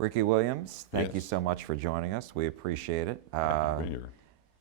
Rickey Williams, thank you Yes. so much for joining us. We appreciate it. Thank you for being here.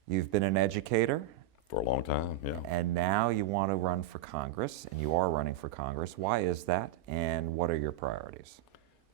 You've been an educator, For a long time, yeah. and now you want to run for Congress, and you are running for Congress. Why is that, and what are your priorities?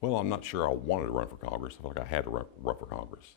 Well, I'm not sure I wanted to run for Congress. I felt like I had to run for Congress.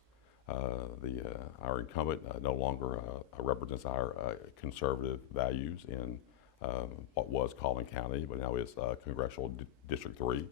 Our incumbent no longer represents our conservative values in what was Collin County, but now is Congressional District 3,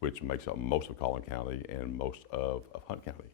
which makes up most of Collin County and most of Hunt County.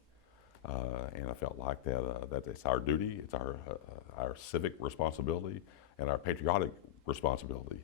And I felt like that it's our duty, it's our civic responsibility and our patriotic responsibility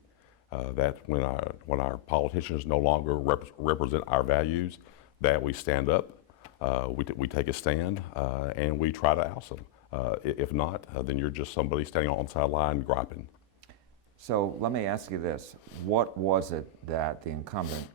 that when our politicians no longer represent our values, that we stand up, we take a stand, and we try to oust them. If not, then you're just somebody standing on the sideline griping. So let me ask you this. What was it that the incumbent,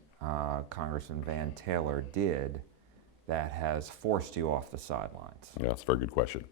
Congressman Van Taylor, did that has forced you off the sidelines? Yeah, that's a very good question.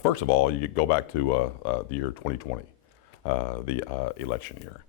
First of all, you go back to the year 2020, the election year,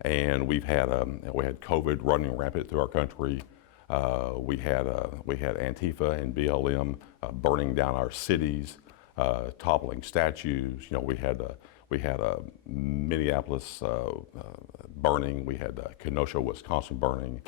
and we had COVID running rampant through our country. We had Antifa and BLM burning down our cities, toppling statues. You know, we had Minneapolis burning. We had Kenosha, Wisconsin burning.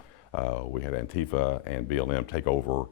We had Antifa and BLM take over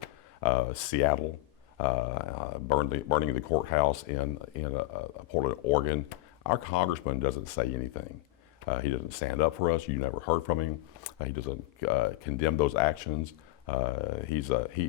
Seattle, burning the courthouse in Portland, Oregon. Our congressman doesn't say anything. He doesn't stand up for us. You never heard from him. He doesn't condemn those actions. He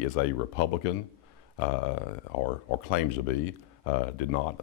is a Republican, or claims to be. Did not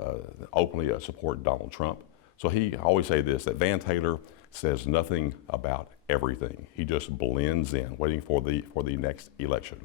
openly support Donald Trump. So I always say this, that Van Taylor says nothing about everything. He just blends in, waiting for the next election.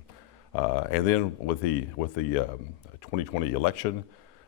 And then with the 2020 election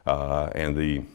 and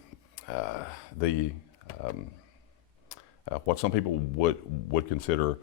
what some people would consider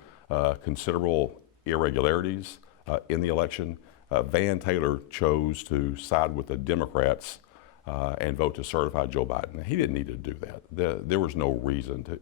considerable irregularities in the election, Van Taylor chose to side with the Democrats and vote to certify Joe Biden. He didn't need to do that. There was no reason to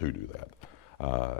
do that.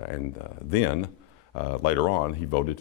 And then later on, he voted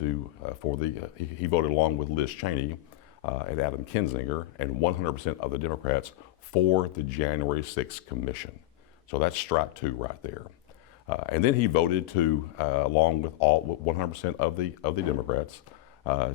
he voted along with Liz Cheney and Adam Kinzinger and 100% of the Democrats for the January 6th commission. So that's strike two right there. And then he voted along with all 100% of the Democrats,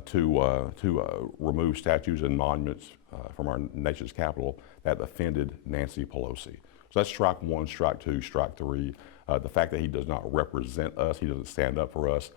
to remove statues and monuments from our nation's capital that offended Nancy Pelosi. So that's strike one, strike two, strike three. The fact that he does not represent us, he doesn't stand up for us,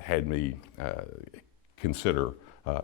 had me consider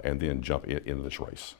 and then jump into this race.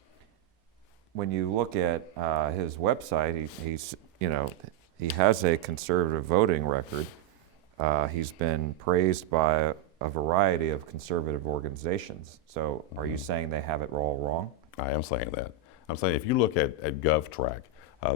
When you look at his website, he has a conservative voting record. He's been praised by a variety of conservative organizations. So are you saying they have it all wrong? I am saying that. I'm saying if you look at GovTrack,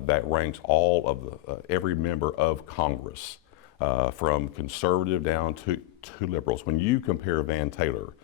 that ranks all of every member of Congress, from conservative down to liberals. When you compare Van Taylor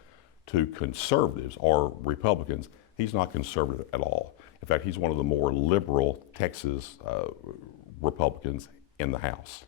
to conservatives or Republicans, he's not conservative at all. In fact, he's one of the more liberal Texas Republicans in the House.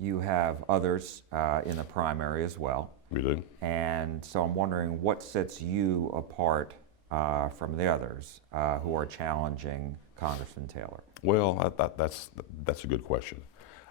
You have others in the primary as well. We do. And so I'm wondering what sets you apart from the others who are challenging Congressman Taylor? Well, that's a good question.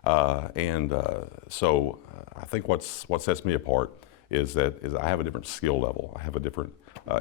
So I think what sets me apart is I have a different skill level. I have a different,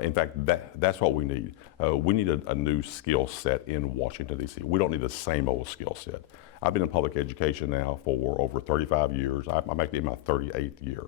in fact, that's what we need. We need a new skill set in Washington, D.C. We don't need the same old skill set. I've been in public education now for over 35 years. I'm actually in my 38th year.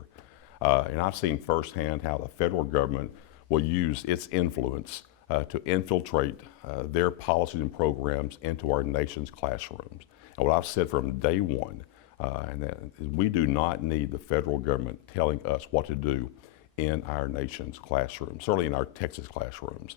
And I've seen firsthand how the federal government will use its influence to infiltrate their policies and programs into our nation's classrooms. And what I've said from day one, and that is we do not need the federal government telling us what to do in our nation's classrooms, certainly in our Texas classrooms.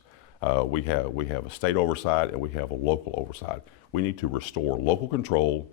We have a state oversight and we have a local oversight. We need to restore local control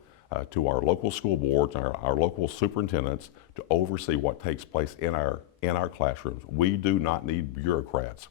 to our local school boards and our local superintendents to oversee what takes place in our classrooms. We do not need bureaucrats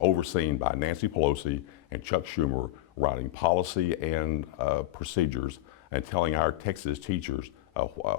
overseen by Nancy Pelosi and Chuck Schumer writing policy and procedures and telling our Texas teachers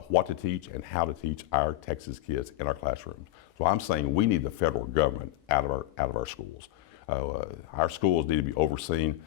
what to teach and how to teach our Texas kids in our classrooms. So I'm saying we need the federal government out of our schools. Our schools need to be overseen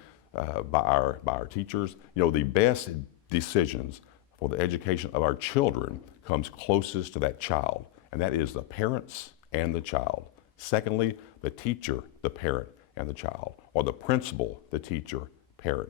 by our teachers. You know, the best decisions for the education of our children comes closest to that child, and that is the parents and the child. Secondly, the teacher, the parent, and the child, or the principal, the teacher, parent,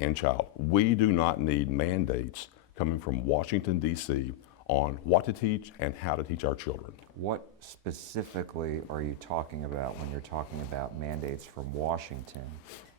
and child. We do not need mandates coming from Washington, D.C. on what to teach and how to teach our children. What specifically are you talking about when you're talking about mandates from Washington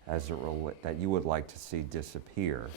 that you would like to see disappear?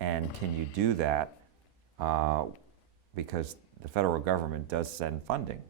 And can you do that because the federal government does send funding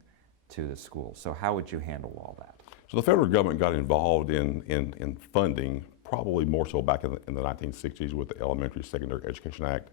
to the schools? So how would you handle all that? So the federal government got involved in funding probably more so back in the 1960s with the Elementary Secondary Education Act.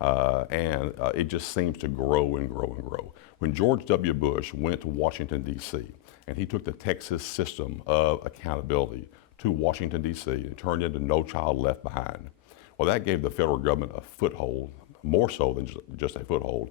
And it just seems to grow and grow and grow. When George W. Bush went to Washington, D.C., and he took the Texas system of accountability to Washington, D.C., and turned into No Child Left Behind. Well, that gave the federal government a foothold, more so than just a foothold,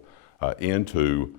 into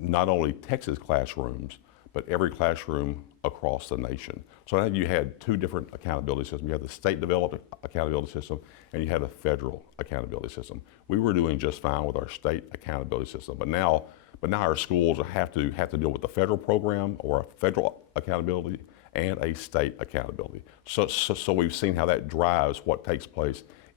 not only Texas classrooms, but every classroom across the nation. So now you had two different accountability systems. You had the state-developed accountability system, and you had a federal accountability system. We were doing just fine with our state accountability system, but now our schools have to deal with the federal program or a federal accountability and a state accountability. So we've seen how that drives what takes place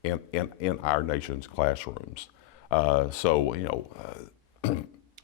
in our nation's classrooms. So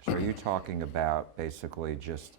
are you talking about basically just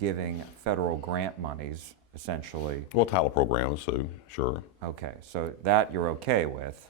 giving federal grant monies, essentially? Well, title programs, so sure. Okay, so that you're okay with.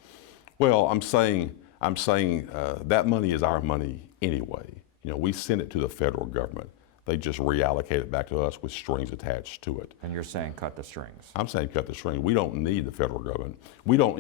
Well, I'm saying that money is our money anyway. You know, we send it to the federal government. They just reallocate it back to us with strings attached to it. And you're saying cut the strings. I'm saying cut the string. We don't need the federal government. We don't,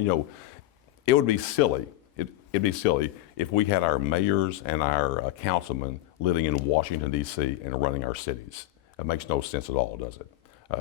it would be silly. It'd be silly if we had our mayors and our councilmen living in Washington, D.C. and running our cities. It makes no sense at all, does it?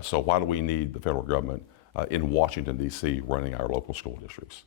So why do we need the federal government in Washington, D.C. running our local school districts?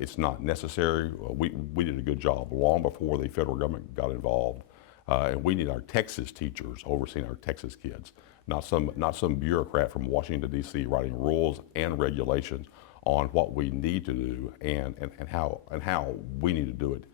It's not necessary. We did a good job long before the federal government got involved. And we need our Texas teachers overseeing our Texas kids, not some bureaucrat from Washington, D.C. writing rules and regulations on what we need to do and how we need to do it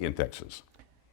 in Texas.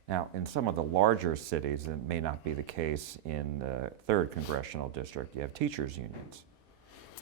Now, in some of the larger cities, it may not be the case in the 3rd Congressional District, you have teachers' unions.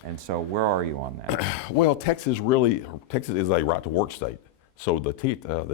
And so where are you on that? Well, Texas is a right-to-work state. So the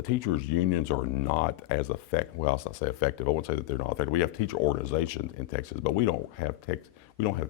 teachers' unions are not as effective. Well, I'll say effective. I won't say that they're not effective. We have teacher organizations in Texas, but we don't have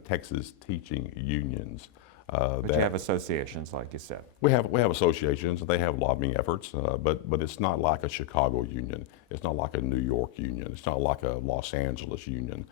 Texas teaching unions. But you have associations, like you said. We have associations. They have lobbying efforts, but it's not like a Chicago union. It's not like a New York union. It's not like a Los Angeles union.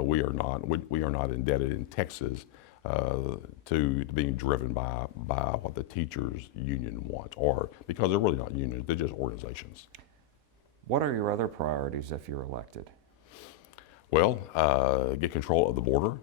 We are not indebted in Texas to being driven by what the teachers union wants, or because they're really not unions. They're just organizations. What are your other priorities if you're elected? Well, get control of the border.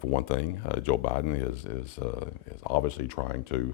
For one thing, Joe Biden is obviously trying to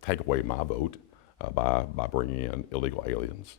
take away my vote by bringing in illegal aliens,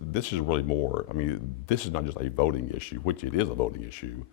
this is really more. I mean, this is not just a voting issue, which it is a voting issue.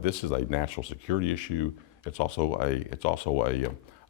This is a national security issue. It's also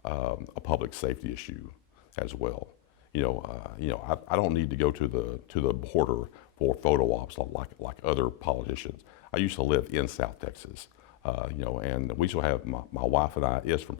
a public safety issue as well. I don't need to go to the border for photo ops like other politicians. I used to live in South Texas, and we still have my wife and I is from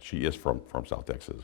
she is from South Texas,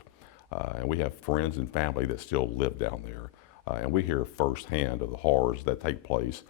and we have friends and family that still live down there, and we hear firsthand of the horrors that take place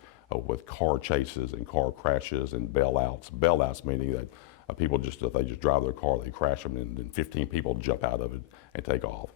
with car chases and car crashes and bailouts. Bailouts meaning that people if they just drive their car, they crash them, and then 15 people jump out of it and take off.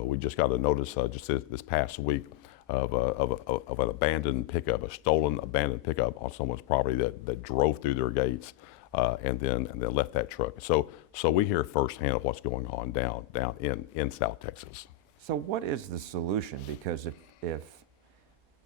We just got a notice just this past week of an abandoned pickup, a stolen abandoned pickup on someone's property that drove through their gates and then left that truck. So we hear firsthand of what's going on down in South Texas. So what is the solution? Because if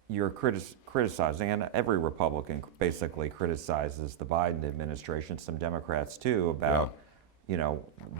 you're criticizing, and every Republican basically criticizes the Biden administration, some Democrats too, about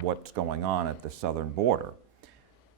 what's going on at the southern border.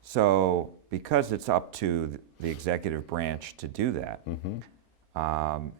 So because it's up to the executive branch to do that,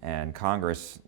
and Congress,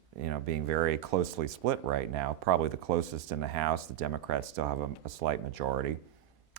being very closely split right now, probably the closest in the House, the Democrats still have a slight majority,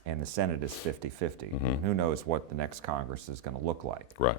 and the Senate is 50-50. Who knows what the next Congress is going to look like. Right.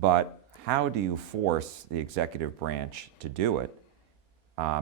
But how do you force the executive branch to do it?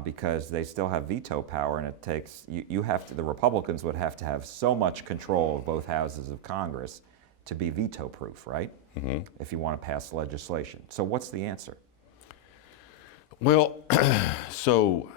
Because they still have veto power, and it takes, the Republicans would have to have so much control of both houses of Congress to be veto proof, right? If you want to pass legislation. So what's the answer? Well, so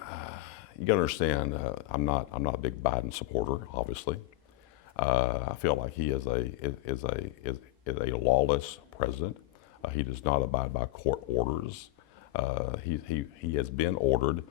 you got to understand, I'm not a big Biden supporter, obviously. I feel like he is a lawless president. He does not abide by court orders. He has been ordered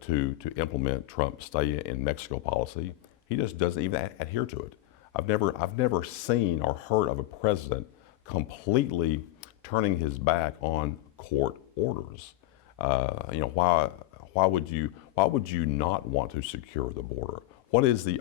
to implement Trump's stay in Mexico policy. He just doesn't even adhere to it. I've never seen or heard of a president completely turning his back on court orders. Why would you not want to secure the border? What is the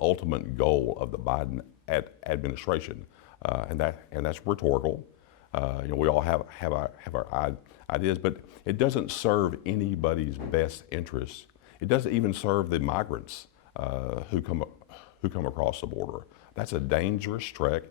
ultimate goal of the Biden administration? And that's rhetorical. We all have our ideas, but it doesn't serve anybody's best interests. It doesn't even serve the migrants who come across the border. That's a dangerous trek.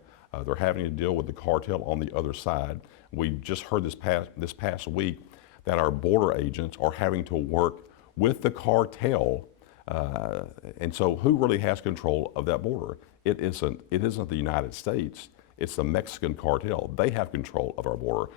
They're having to deal with the cartel on the other side. We just heard this past week that our border agents are having to work with the cartel, and so who really has control of that border? It isn't the United States. It's the Mexican cartel. They have control of our border.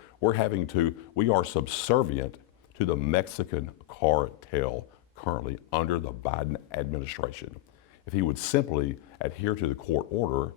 We are subservient to the Mexican cartel currently under the Biden administration. If he would simply adhere to the court order,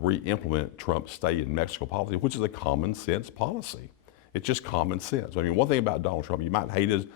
re-implement Trump's stay in Mexico policy, which is a common sense policy. It's just common sense. I mean, one thing about Donald Trump, you might hate his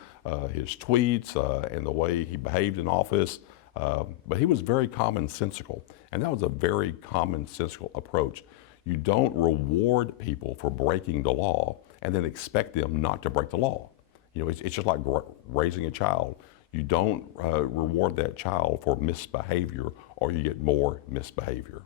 tweets and the way he behaved in office, but he was very commonsensical, and that was a very commonsensical approach. You don't reward people for breaking the law and then expect them not to break the law. It's just like raising a child. You don't reward that child for misbehavior, or you get more misbehavior.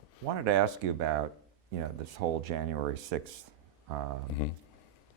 I wanted to ask you about, this whole January 6th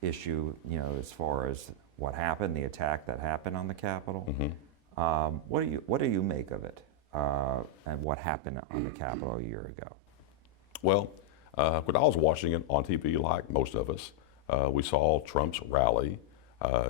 issue, as far as what happened, the attack that happened on the Capitol. What do you make of it, and what happened on the Capitol a year ago? Well, when I was watching it on TV, like most of us, we saw Trump's rally.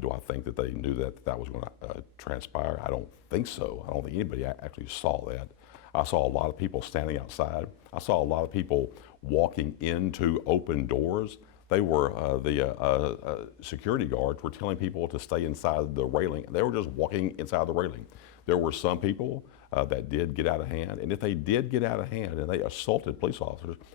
Do I think that they knew that was going to transpire? I don't think so. I don't think anybody actually saw that. I saw a lot of people standing outside. I saw a lot of people walking into open doors. They were, the security guards were telling people to stay inside the railing. They were just walking inside the railing. There were some people that did get out of hand, and if they did get out of hand and they assaulted police officers,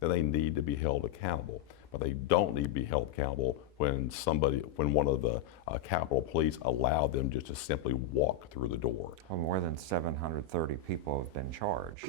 then they need to be held accountable. But they don't need to be held accountable when one of the Capitol Police allowed them just to simply walk through the door. Well, more than 730 people have been charged.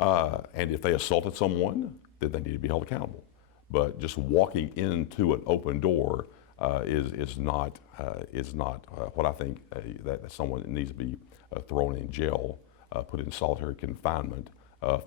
And if they assaulted someone, then they need to be held accountable. But just walking into an open door is not what I think that someone needs to be thrown in jail, put in solitary confinement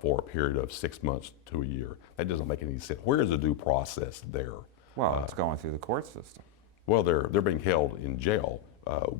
for a period of 6 months to a year. That doesn't make any sense. Where is the due process there? Well, it's going through the court system. Well, they're being held in jail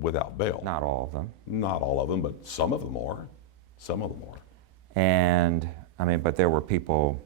without bail. Not all of them. Not all of them, but some of them are. Some of them are. And but there were people,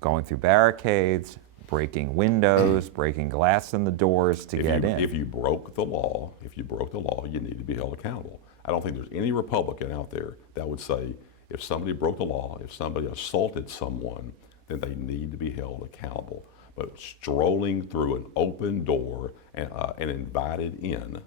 going through barricades, breaking windows, breaking glass in the doors to get in. If you broke the law, you need to be held accountable. I don't think there's any Republican out there that would say if somebody broke the law, if somebody assaulted someone, then they need to be held accountable. But strolling through an open door and invited in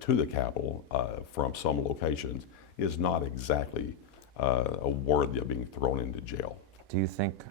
to the Capitol from some locations is not exactly worthy of being thrown into jail. Do you think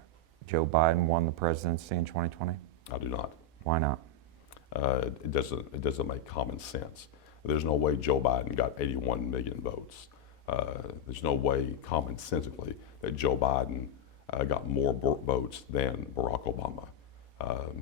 Joe Biden won the presidency in 2020? I do not. Why not? It doesn't make common sense. There's no way Joe Biden got 81 million votes. There's no way, commonsensically, that Joe Biden got more votes than Barack Obama.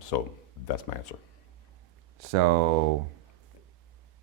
So that's my answer. So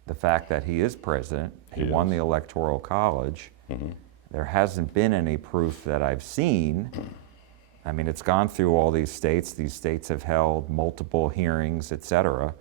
the fact that he is president, he won the Electoral College, there hasn't been any proof that I've seen. I mean, it's gone through all these states. These states have held multiple hearings, et cetera.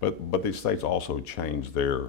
But these states also changed their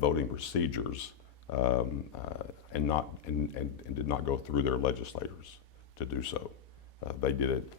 voting procedures and did not go through their legislators to do so. They did it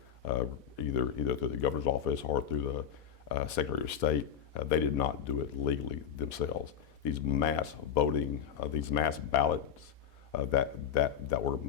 either through the governor's office or through the Secretary of State. They did not do it legally themselves. These mass voting, these mass ballots that were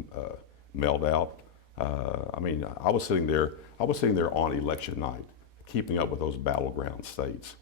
mailed out. I mean, I was sitting there on election night, keeping up with those battleground states,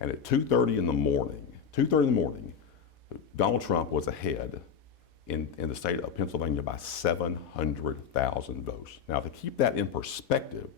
and at 2:30 in the morning, Donald Trump was ahead in the state of Pennsylvania by 700,000 votes. Now, to keep that in perspective,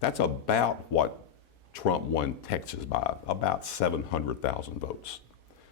that's about what Trump won Texas by, about 700,000 votes.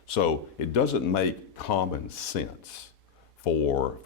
So it doesn't make common sense for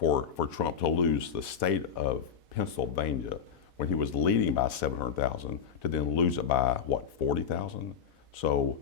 Trump to lose the state of Pennsylvania when he was leading by 700,000 to then lose it by, what, 40,000? So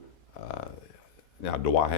now do I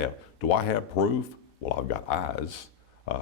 have proof? Well, I've got eyes,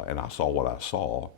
and I saw what I saw,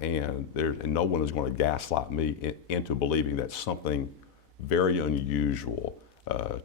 and no one is going to gaslight me into believing that something very unusual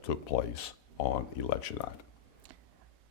took place on election night.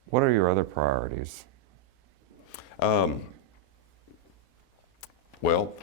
What are your other priorities? Well,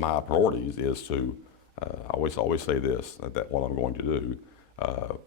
my priorities is to, I always say this, that what I'm going to do,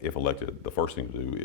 if elected, the first thing to do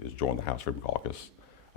is join the House Freedom Caucus.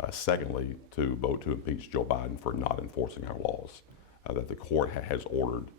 Secondly, to vote to impeach Joe Biden for not enforcing our laws that the court has ordered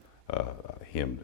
him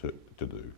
to do.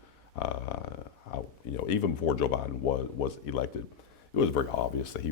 Even before Joe Biden was elected, it was very obvious that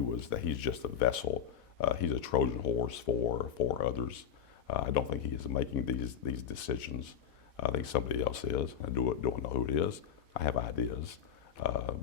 he's just a vessel. He's a Trojan horse for others. I don't think he is making these decisions. I think somebody else is. I don't know who it is. I have ideas,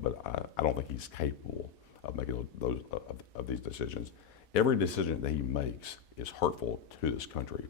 but I don't think he's capable of making of these decisions. Every decision that he makes is hurtful to this country,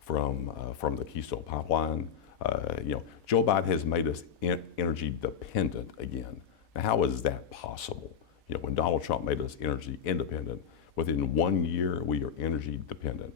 from the Keystone Pipeline. Joe Biden has made us energy dependent again. Now, how is that possible? When Donald Trump made us energy independent, within 1 year we are energy dependent.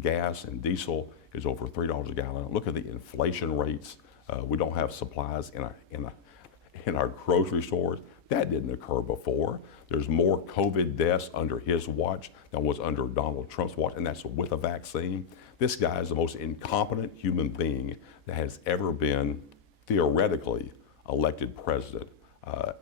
Gas and diesel is over $3 a gallon. Look at the inflation rates. We don't have supplies in our grocery stores. That didn't occur before. There's more COVID deaths under his watch than was under Donald Trump's watch, and that's with a vaccine. This guy is the most incompetent human being that has ever been theoretically elected president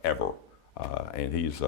ever, and he's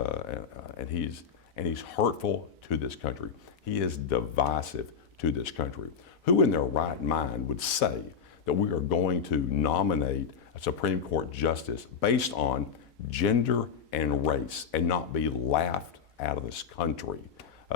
hurtful to this country. He is divisive to this country. Who in their right mind would say that we are going to nominate a Supreme Court justice based on gender and race and not be laughed out of this country?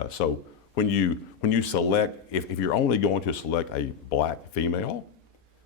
So when you select, if you're only going to select a black female,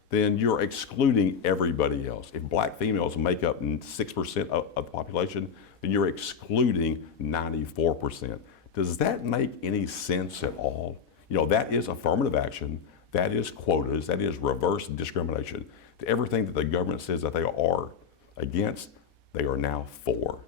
then you're excluding everybody else. If black females make up 6% of the population, then you're excluding 94%. Does that make any sense at all? That is affirmative action, that is quotas, that is reverse discrimination. To everything that the government says that they are against, they are now for.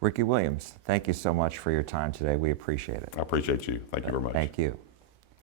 Rickey Williams, thank you so much for your time today. We appreciate it. I appreciate you. Thank you very much. Thank you.